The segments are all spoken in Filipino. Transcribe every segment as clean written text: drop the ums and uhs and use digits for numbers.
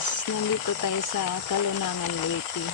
guys, nandito tayo sa Kalunangan, Leyte.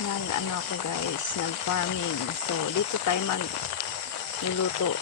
Nag-ano ako guys, nag-farming. So, dito tayo mag-niluto.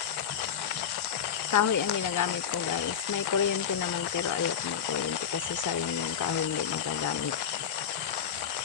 Kahoy ang ginagamit ko guys. May kuryente naman pero ayoko ng kuryente kasi sayang yung kahoy hindi nagagamit.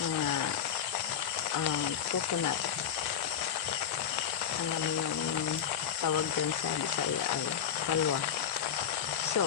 Mga coconut. Alam mo yung tawag dyan sa Bisaya ay kalwa. So,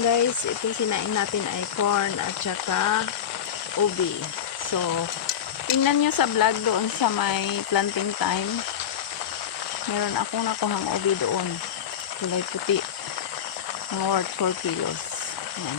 guys, itong sinain natin ay corn at saka ubi. So, tingnan nyo sa vlog doon sa may planting time. Meron akong nakuhang ubi doon. Kulay puti. Mga worth 4 kilos. Yan.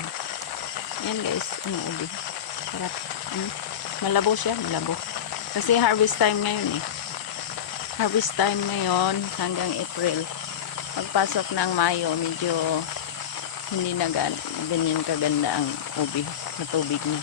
Yan guys, ang ubi. Sarap. Malabo siya, malabo. Kasi harvest time ngayon eh. Harvest time ngayon hanggang April. Pagpasok ng Mayo, medyo hindi na ganyan kaganda ang ubi. Matubig na.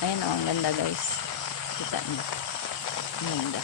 Ayan o, ang ganda guys. Kita niyo. Ang ganda.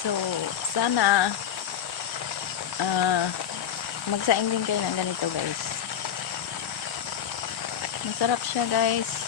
So, sana magsaing din kayo ng ganito guys. Masarap siya guys.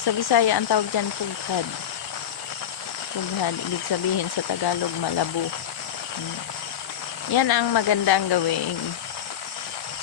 Sa Bisaya, ang tawag dyan pughad. Pughad, ibig sabihin sa Tagalog, malabo. Yan ang magandang gawing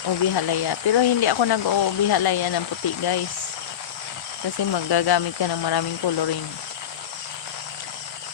ubi halaya. Pero hindi ako nag-ubi halaya ng puti guys. Kasi magagamit ka ng maraming coloring.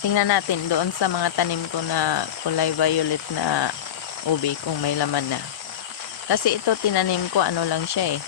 Tingnan natin doon sa mga tanim ko na kulay violet na ubi kung may laman na. Kasi ito tinanim ko ano lang siya eh.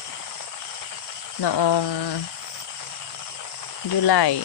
Noong July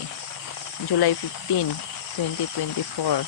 15, 2024.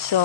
So,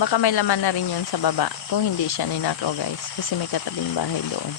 baka may laman na rin yun sa baba kung hindi siya ninakaw guys kasi may katabing bahay doon.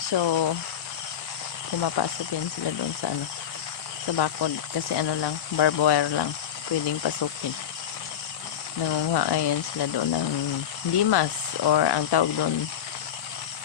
So pumapasok yan sila doon sa ano, sa bakod kasi ano lang, barbed wire lang pwedeng pasukin. Nangungayan sila doon ng limas or ang tawag doon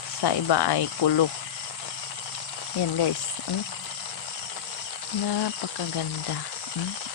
sa iba ay kulo. Yan guys, napakaganda.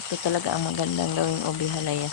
Ito talaga ang magandang gawing ubi halaya.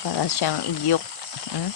Para siyang igyok. Ang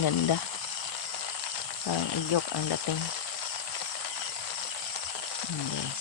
ganda. Parang igyok ang dating. Guys.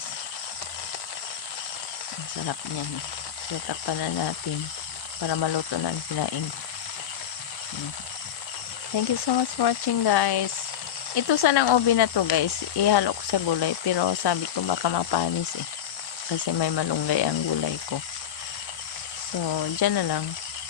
Ang sarap niyan. So, takpan na natin para maluto na ang sinaing. Thank you so much for watching guys. Ito sanang ubi na to guys. Ihalo ko sa gulay. Pero sabi ko baka mapanis eh. Kasi may malunggay ang gulay ko. So, dyan na lang.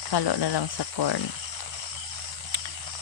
Halo na lang sa corn.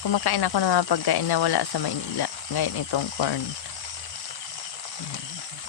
Kumakain ako ng mga pagkain na wala sa Maynila. Ngayon itong corn.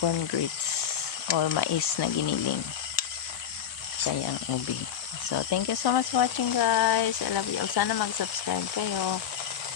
Corn grits. Or mais na giniling. Kaya ang ubi. So, thank you so much for watching guys. I love you. Sana mag-subscribe kayo.